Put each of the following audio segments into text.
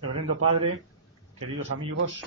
Reverendo Padre, queridos amigos,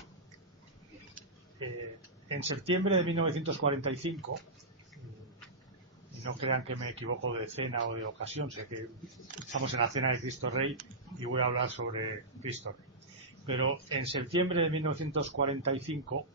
en septiembre de 1945, y no crean que me equivoco de cena o de ocasión, sé que estamos en la cena de Cristo Rey y voy a hablar sobre Cristo Rey, pero en septiembre de 1945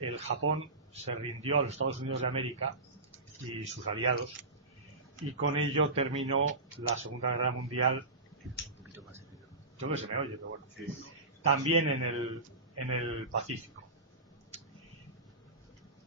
el Japón se rindió a los Estados Unidos de América y sus aliados, y con ello terminó la Segunda Guerra Mundial. Creo que se me oye, pero bueno, sí. También en el Pacífico.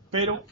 Pero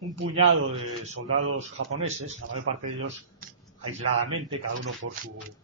un puñado de soldados japoneses, la mayor parte de ellos aisladamente, cada uno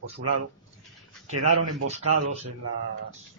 por su lado, quedaron emboscados en las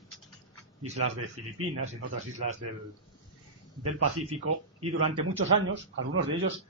islas de Filipinas y en otras islas del Pacífico, y durante muchos años, algunos de ellos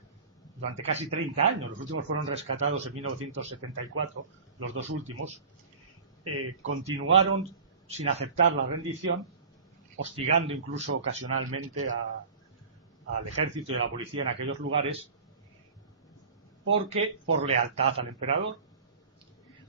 durante casi 30 años, los últimos fueron rescatados en 1974, los dos últimos, continuaron sin aceptar la rendición, hostigando incluso ocasionalmente al ejército y a la policía en aquellos lugares, porque por lealtad al emperador,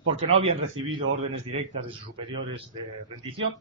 porque no habían recibido órdenes directas de sus superiores de rendición,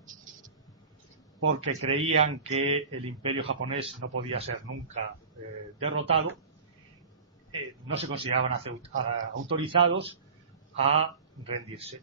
porque creían que el imperio japonés no podía ser nunca derrotado, no se consideraban autorizados a rendirse.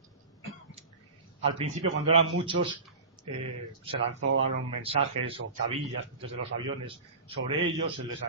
Al principio, cuando eran muchos, se lanzaron mensajes o cabillas desde los aviones sobre ellos, se les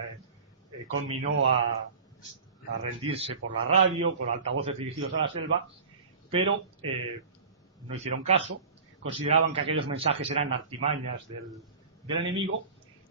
conminó a rendirse por la radio, por altavoces dirigidos a la selva, pero no hicieron caso, consideraban que aquellos mensajes eran artimañas del enemigo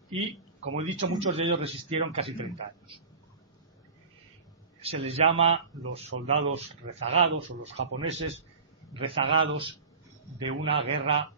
y, como he dicho, muchos de ellos resistieron casi 30 años. Se les llama los soldados rezagados o los japoneses rezagados de una guerra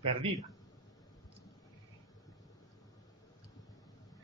perdida.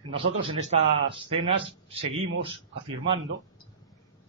Nosotros en estas cenas seguimos afirmando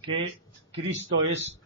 que Cristo es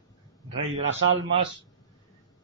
Rey de las almas,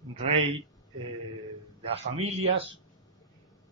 Rey de las familias,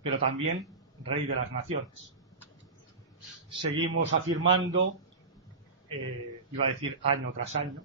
pero también Rey de las naciones. Seguimos afirmando, iba a decir año tras año,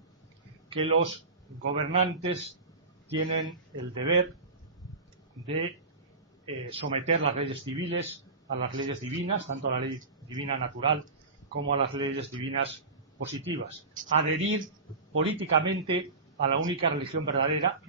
que los gobernantes tienen el deber de someter las leyes civiles a las leyes divinas, tanto a la ley divina natural como a las leyes divinas positivas. Adherir políticamente a la única religión verdadera,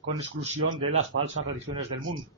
con exclusión de las falsas religiones del mundo.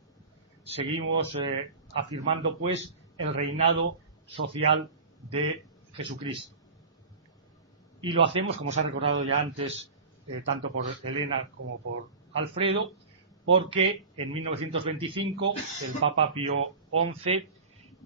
Seguimos afirmando, pues, el reinado social de Jesucristo. Y lo hacemos, como se ha recordado ya antes, tanto por Elena como por Alfredo, porque en 1925 el Papa Pío XI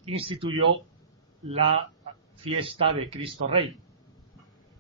instituyó la fiesta de Cristo Rey,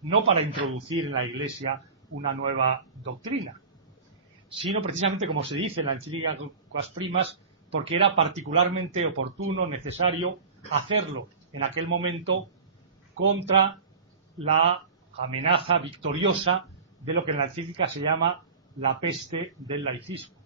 no para introducir en la Iglesia una nueva doctrina, sino precisamente, como se dice en la encíclica Quas Primas, porque era particularmente oportuno, necesario hacerlo en aquel momento contra la amenaza victoriosa de lo que en la encíclica se llama la peste del laicismo.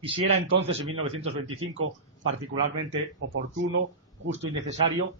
Y si era entonces, en 1925, particularmente oportuno, justo y necesario,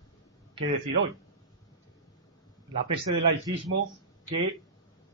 ¿qué decir hoy? La peste del laicismo, que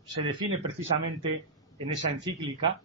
se define precisamente en esa encíclica,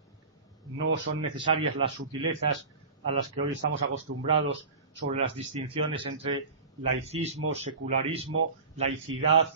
no son necesarias las sutilezas a las que hoy estamos acostumbrados sobre las distinciones entre laicismo, secularismo, laicidad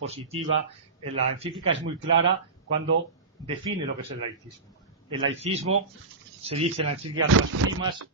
positiva. La encíclica es muy clara cuando define lo que es el laicismo. El laicismo, se dice en la encíclica de las Primas,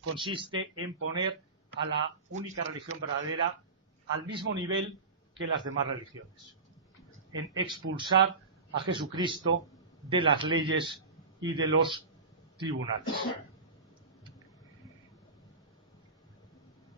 consiste en poner a la única religión verdadera al mismo nivel que las demás religiones, en expulsar a Jesucristo de las leyes y de los tribunales.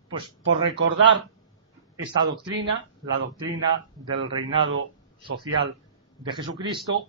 Pues por recordar esta doctrina, la doctrina del reinado social de Jesucristo,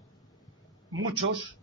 muchos,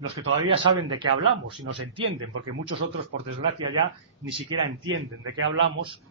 los que todavía saben de qué hablamos y nos entienden, porque muchos otros, por desgracia, ya ni siquiera entienden de qué hablamos,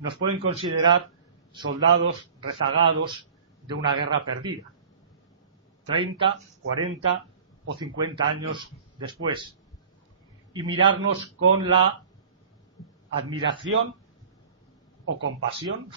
nos pueden considerar soldados rezagados de una guerra perdida, 30, 40 o 50 años después, y mirarnos con la admiración o compasión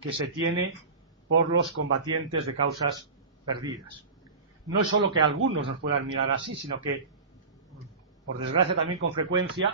que se tiene por los combatientes de causas perdidas. no es solo que algunos nos puedan mirar así, sino que, por desgracia, también con frecuencia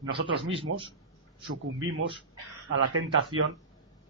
nosotros mismos sucumbimos a la tentación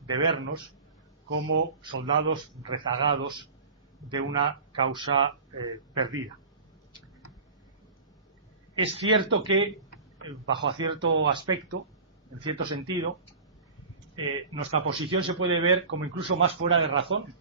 de vernos como soldados rezagados de una causa perdida. Es cierto que, bajo cierto aspecto, en cierto sentido, nuestra posición se puede ver como incluso más fuera de razón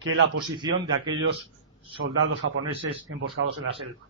que la posición de aquellos soldados japoneses emboscados en la selva.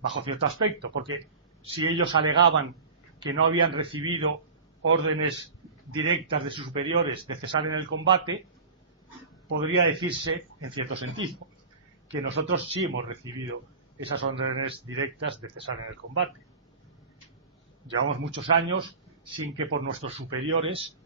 Bajo cierto aspecto, porque si ellos alegaban que no habían recibido órdenes directas de sus superiores de cesar en el combate, podría decirse, en cierto sentido, que nosotros sí hemos recibido esas órdenes directas de cesar en el combate. Llevamos muchos años sin que por nuestros superiores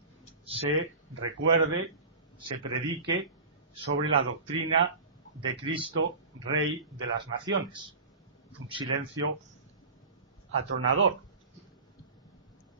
se recuerde, se predique sobre la doctrina de Cristo, Rey de las Naciones. Un silencio atronador.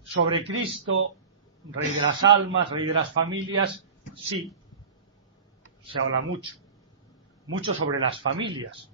Sobre Cristo, Rey de las almas, Rey de las familias, sí, se habla mucho. Mucho sobre las familias,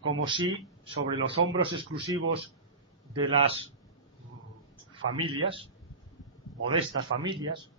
como si sobre los hombros exclusivos de las familias, modestas familias,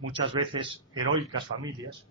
muchas veces heroicas familias,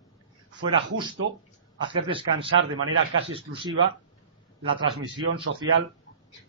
fuera justo hacer descansar de manera casi exclusiva la transmisión social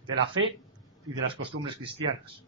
de la fe y de las costumbres cristianas.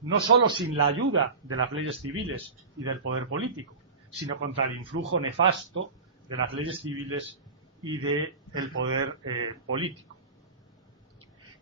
No solo sin la ayuda de las leyes civiles y del poder político, sino contra el influjo nefasto de las leyes civiles y del poder político.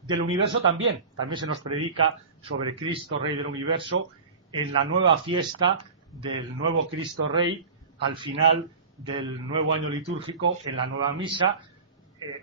Del universo también se nos predica sobre Cristo, Rey del universo, en la nueva fiesta del nuevo Cristo Rey, al final del nuevo año litúrgico, en la nueva misa,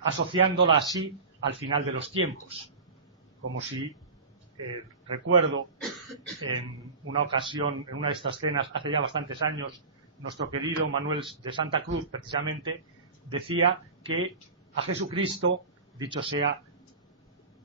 asociándola así al final de los tiempos, como si, recuerdo, en una ocasión, en una de estas cenas, hace ya bastantes años, nuestro querido Manuel de Santa Cruz, precisamente, decía que a Jesucristo, dicho sea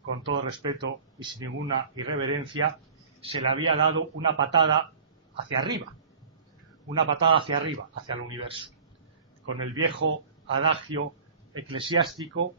con todo respeto y sin ninguna irreverencia, se le había dado una patada hacia arriba, hacia el universo, con el viejo adagio eclesiástico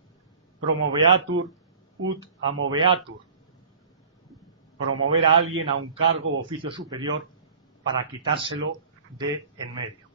promoveatur ut amoveatur, promover a alguien a un cargo o oficio superior para quitárselo de en medio.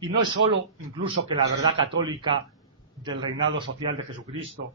Y no es solo incluso que la verdad católica del reinado social de Jesucristo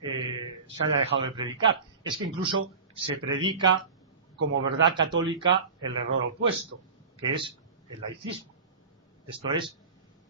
se haya dejado de predicar, es que incluso se predica como verdad católica el error opuesto, que es el laicismo. Esto es,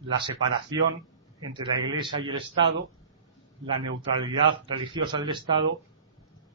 la separación entre la Iglesia y el Estado, la neutralidad religiosa del Estado,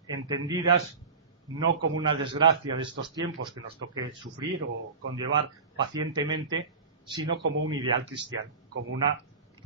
entendidas no como una desgracia de estos tiempos que nos toque sufrir o conllevar pacientemente, sino como un ideal cristiano, como una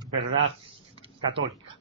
verdad católica.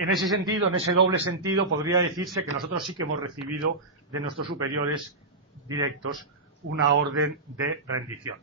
En ese sentido, en ese doble sentido, podría decirse que nosotros sí que hemos recibido de nuestros superiores directos una orden de rendición.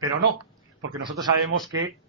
Pero no, porque nosotros sabemos que,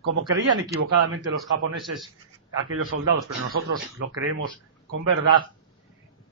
como creían equivocadamente los japoneses, aquellos soldados, pero nosotros lo creemos con verdad,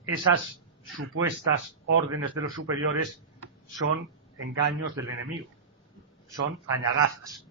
esas supuestas órdenes de los superiores son engaños del enemigo, son añagazas,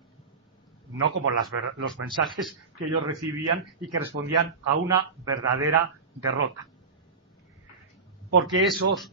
no como los mensajes que ellos recibían y que respondían a una verdadera derrota. Porque esos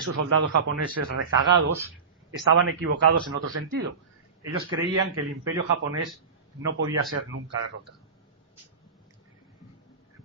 soldados japoneses rezagados estaban equivocados en otro sentido. Ellos creían que el imperio japonés no podía ser nunca derrotado.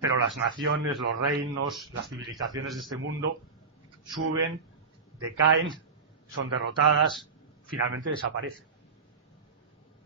Pero las naciones, los reinos, las civilizaciones de este mundo suben, decaen, son derrotadas, finalmente desaparecen.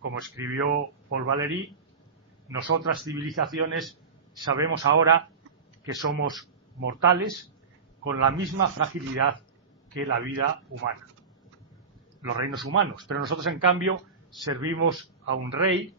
Como escribió Paul Valéry, nosotras civilizaciones sabemos ahora que somos mortales con la misma fragilidad que la vida humana, los reinos humanos. Pero nosotros, en cambio, servimos a un rey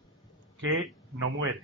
que no muere,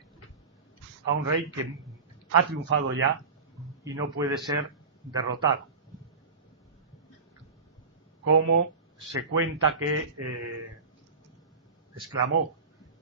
a un rey que ha triunfado ya y no puede ser derrotado. Como se cuenta que exclamó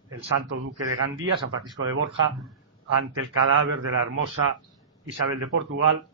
el santo duque de Gandía, San Francisco de Borja, ante el cadáver de la hermosa Isabel de Portugal: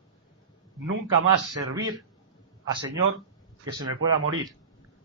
nunca más servir a señor que se me pueda morir.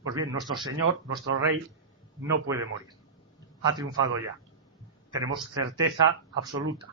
Pues bien, nuestro señor, nuestro rey, no puede morir. Ha triunfado ya. Tenemos certeza absoluta.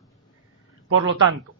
Por lo tanto,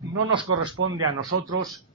no nos corresponde a nosotros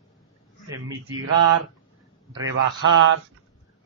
mitigar, rebajar,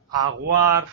aguar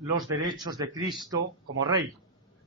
los derechos de Cristo como Rey,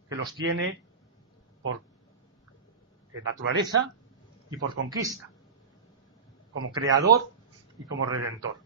que los tiene por naturaleza y por conquista, como Creador y como Redentor.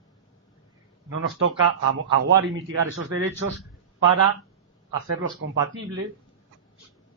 No nos toca aguar y mitigar esos derechos para hacerlos compatibles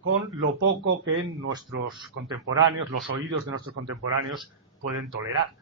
con lo poco que nuestros contemporáneos, los oídos de nuestros contemporáneos pueden tolerar,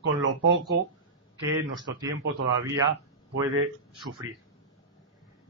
con lo poco que nuestro tiempo todavía puede sufrir.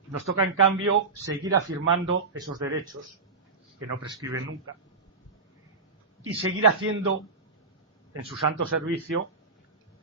Nos toca, en cambio, seguir afirmando esos derechos, que no prescriben nunca, y seguir haciendo en su santo servicio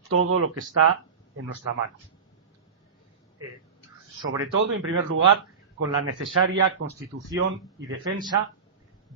todo lo que está en nuestra mano. Sobre todo, en primer lugar, con la necesaria constitución y defensa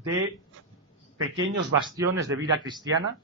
de pequeños bastiones de vida cristiana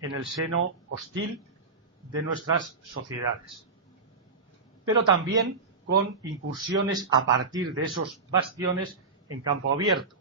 en el seno hostil de nuestras sociedades. Pero también con incursiones a partir de esos bastiones en campo abierto,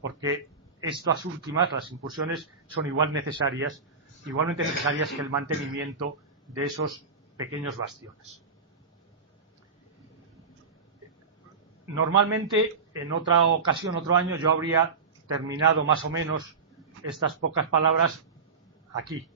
porque estas últimas, las incursiones, son igualmente necesarias que el mantenimiento de esos pequeños bastiones. Normalmente, en otra ocasión, otro año, yo habría terminado más o menos estas pocas palabras aquí.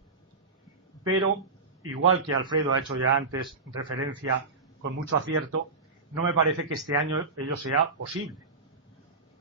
Pero, igual que Alfredo ha hecho ya antes referencia con mucho acierto, no me parece que este año ello sea posible,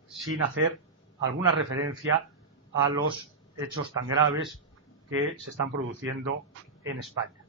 sin hacer alguna referencia a los hechos tan graves que se están produciendo en España.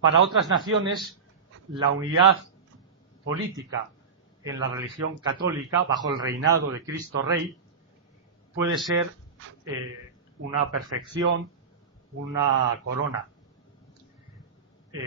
Para otras naciones, la unidad política en la religión católica, bajo el reinado de Cristo Rey, puede ser una perfección, una corona.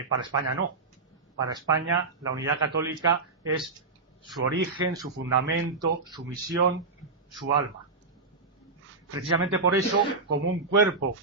Para España no. Para España la unidad católica es su origen, su fundamento, su misión, su alma. Precisamente por eso, como un cuerpo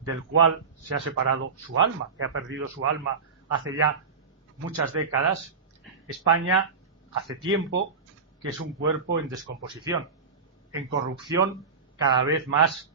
del cual se ha separado su alma, que ha perdido su alma hace ya muchas décadas, España hace tiempo que es un cuerpo en descomposición, en corrupción cada vez más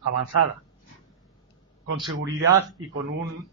avanzada, con seguridad y con un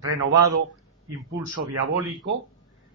renovado impulso diabólico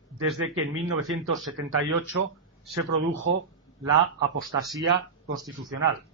desde que en 1978 se produjo la apostasía constitucional,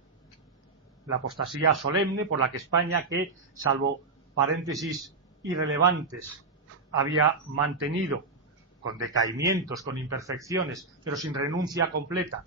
la apostasía solemne por la que España, que salvo paréntesis irrelevantes, había mantenido con decaimientos, con imperfecciones, pero sin renuncia completa,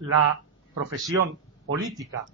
la profesión política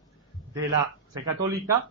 de la fe católica,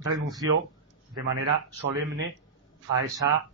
renunció de manera solemne a esa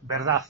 verdad.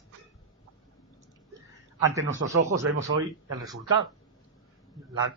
Ante nuestros ojos vemos hoy el resultado.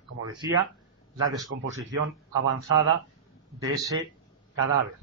Como decía, la descomposición avanzada de ese cadáver,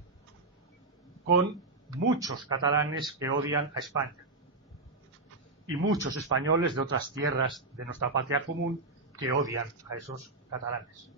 con muchos catalanes que odian a España y muchos españoles de otras tierras de nuestra patria común que odian a esos catalanes.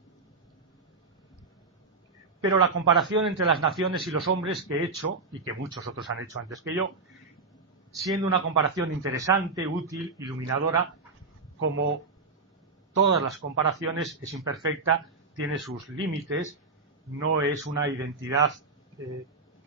Pero la comparación entre las naciones y los hombres que he hecho, y que muchos otros han hecho antes que yo, siendo una comparación interesante, útil, iluminadora, como todas las comparaciones, es imperfecta, tiene sus límites, no es una identidad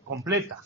completa.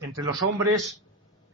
Entre los hombres,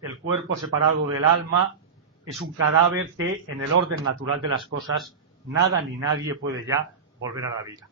el cuerpo separado del alma es un cadáver que, en el orden natural de las cosas, nada ni nadie puede ya volver a la vida.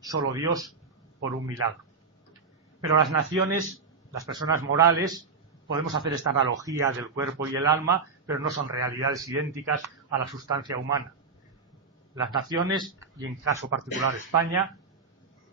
Solo Dios por un milagro. Pero las naciones, las personas morales, podemos hacer esta analogía del cuerpo y el alma, pero no son realidades idénticas a la sustancia humana. Las naciones, y en caso particular España,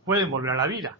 pueden volver a la vida,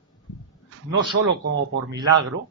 no solo como por milagro,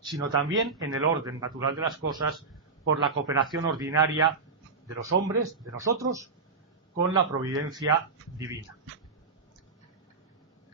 sino también en el orden natural de las cosas, por la cooperación ordinaria de los hombres, de nosotros, con la providencia divina.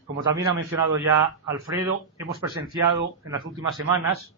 Como también ha mencionado ya Alfredo, hemos presenciado en las últimas semanas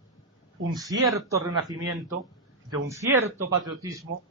un cierto renacimiento de un cierto patriotismo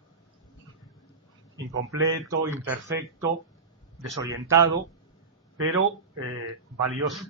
incompleto, imperfecto, desorientado, pero valioso.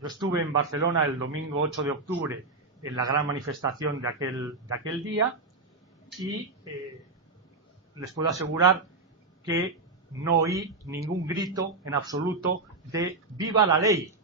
Yo estuve en Barcelona el domingo 8 de octubre en la gran manifestación de aquel día y les puedo asegurar que no oí ningún grito en absoluto de ¡viva la ley!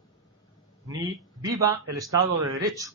Ni ¡viva el Estado de Derecho!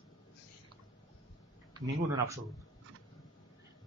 Ninguno en absoluto.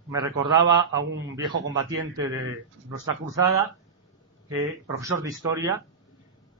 Me recordaba a un viejo combatiente de nuestra cruzada, profesor de historia,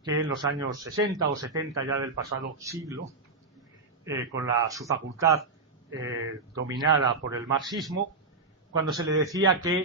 que en los años 60 o 70 ya del pasado siglo, con su facultad dominada por el marxismo, cuando se le decía que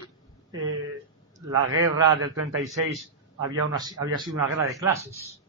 la guerra del 36 había sido una guerra de clases,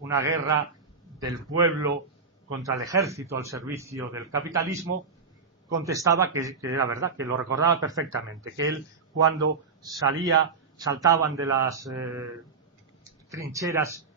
una guerra del pueblo contra el ejército al servicio del capitalismo, contestaba que era verdad, que lo recordaba perfectamente, que él cuando saltaban de las trincheras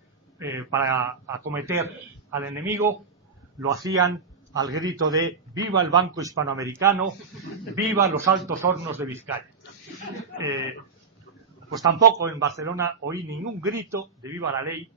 para acometer al enemigo, lo hacían al grito de ¡viva el Banco Hispanoamericano! ¡Viva los Altos Hornos de Vizcaya! Pues tampoco en Barcelona oí ningún grito de ¡viva la ley!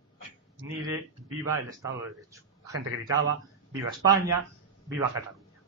Ni de ¡viva el Estado de Derecho! La gente gritaba ¡viva España! ¡Viva Cataluña!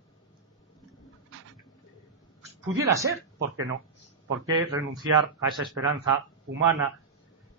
Pues pudiera ser, ¿por qué no? ¿Por qué renunciar a esa esperanza humana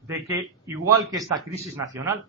de que, igual que esta crisis nacional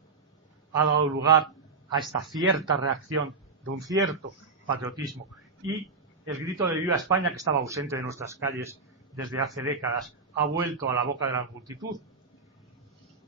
ha dado lugar a esta cierta reacción de un cierto patriotismo y el grito de ¡viva España!, que estaba ausente de nuestras calles desde hace décadas, ha vuelto a la boca de la multitud?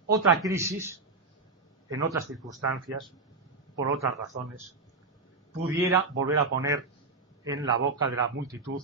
Otra crisis, en otras circunstancias, por otras razones, pudiera volver a poner en la boca de la multitud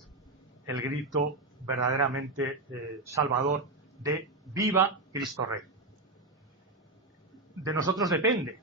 el grito verdaderamente salvador de ¡viva Cristo Rey! De nosotros depende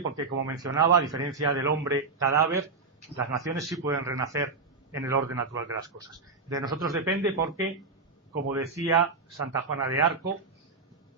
porque, como mencionaba, a diferencia del hombre cadáver, las naciones sí pueden renacer en el orden natural de las cosas. De nosotros depende porque, como decía Santa Juana de Arco,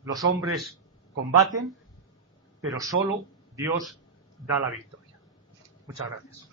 los hombres combaten, pero solo Dios da la victoria. Muchas gracias.